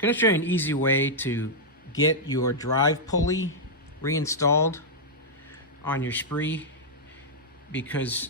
going to show you an easy way to get your drive pulley reinstalled on your spree, because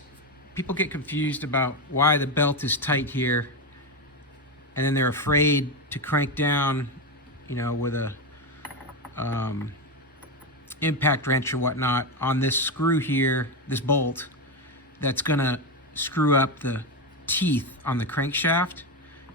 people get confused about why the belt is tight here, and then they're afraid to crank down, with a impact wrench or whatnot on this screw here, this bolt, that's gonna screw up the teeth on the crankshaft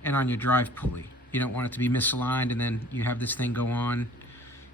and on your drive pulley. You don't want it to be misaligned and then you have this thing go on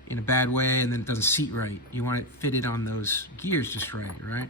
in a bad way and then it doesn't seat right. You want it fitted on those gears just right?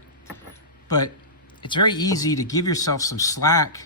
But it's very easy to give yourself some slack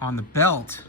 on the belt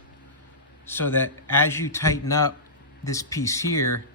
so that as you tighten up this piece here,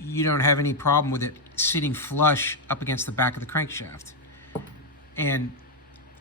you don't have any problem with it sitting flush up against the back of the crankshaft. And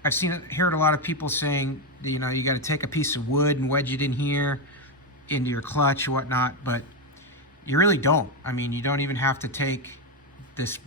I've heard a lot of people saying, you got to take a piece of wood and wedge it in here into your clutch or whatnot, but you really don't. I mean, you don't even have to take this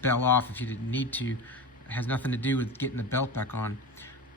bell off if you didn't need to. It has nothing to do with getting the belt back on.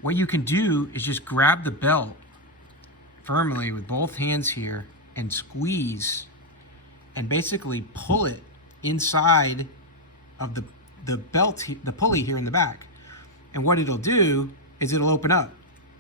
What you can do is just grab the belt firmly with both hands here and squeeze and basically pull it inside of the belt, the pulley here in the back. And what it'll do is it'll open up.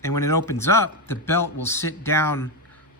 And when it opens up, the belt will sit down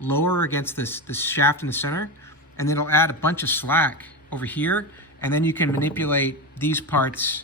lower against this shaft in the center, and it'll add a bunch of slack over here, and then you can manipulate these parts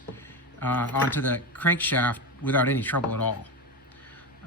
onto the crankshaft without any trouble at all.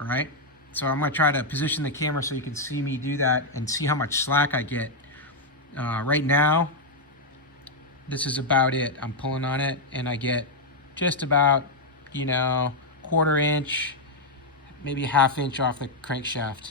All right, so I'm gonna try to position the camera so you can see me do that and see how much slack I get. Right now, this is about it. I'm pulling on it and I get just about, 1/4 inch, maybe 1/2 inch off the crankshaft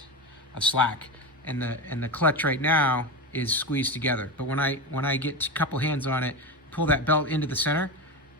of slack. And the clutch right now is squeezed together. But when I get a couple hands on it, pull that belt into the center,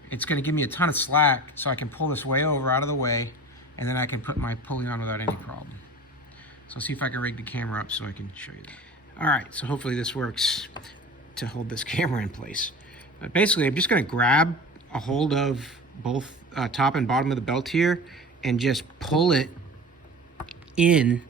it's gonna give me a ton of slack, so I can pull this way over out of the way, and then I can put my pulley on without any problem. So I'll see if I can rig the camera up so I can show you that. All right, so hopefully this works to hold this camera in place. But basically, I'm just gonna grab a hold of both top and bottom of the belt here and just pull it in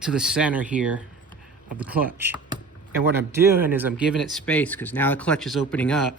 to the center here of the clutch. And what I'm doing is I'm giving it space, because now the clutch is opening up.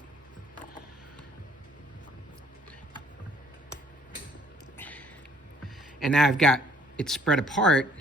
And now I've got it spread apart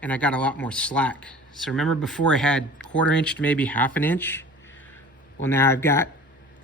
and I got a lot more slack. So remember before I had 1/4 inch to maybe 1/2 inch? Well, now I've got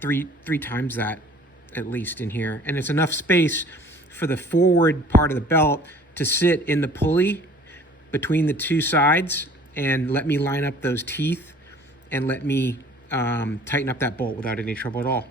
three times that at least in here. And it's enough space for the forward part of the belt to sit in the pulley between the two sides and let me line up those teeth and let me tighten up that bolt without any trouble at all.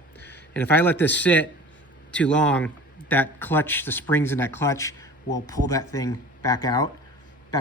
And if I let this sit too long, that clutch, the springs in that clutch will pull that thing back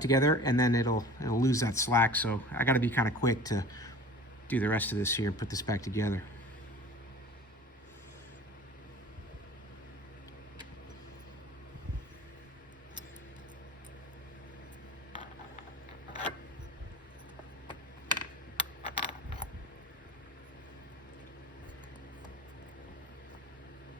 together, and then it'll lose that slack. So I got to be kind of quick to do the rest of this here and put this back together.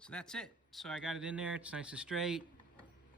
So that's it. So I got it in there. It's nice and straight.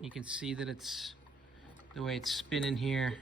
You can see that it's the way it's spinning here.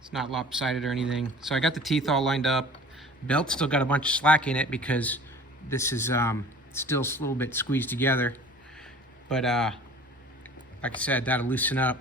It's not lopsided or anything. So I got the teeth all lined up. Belt still got a bunch of slack in it because this is still a little bit squeezed together. But like I said, that'll loosen up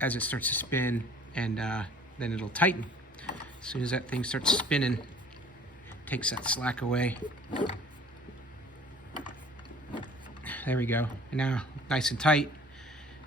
as it starts to spin, and then it'll tighten. As soon as that thing starts spinning, takes that slack away. There we go. And now nice and tight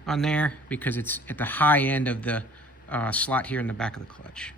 on there because it's at the high end of the slot here in the back of the clutch.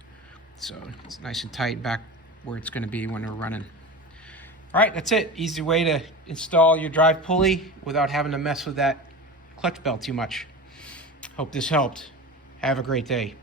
So it's nice and tight back where it's going to be when we're running. All right, that's it. Easy way to install your drive pulley without having to mess with that clutch belt too much. Hope this helped. Have a great day.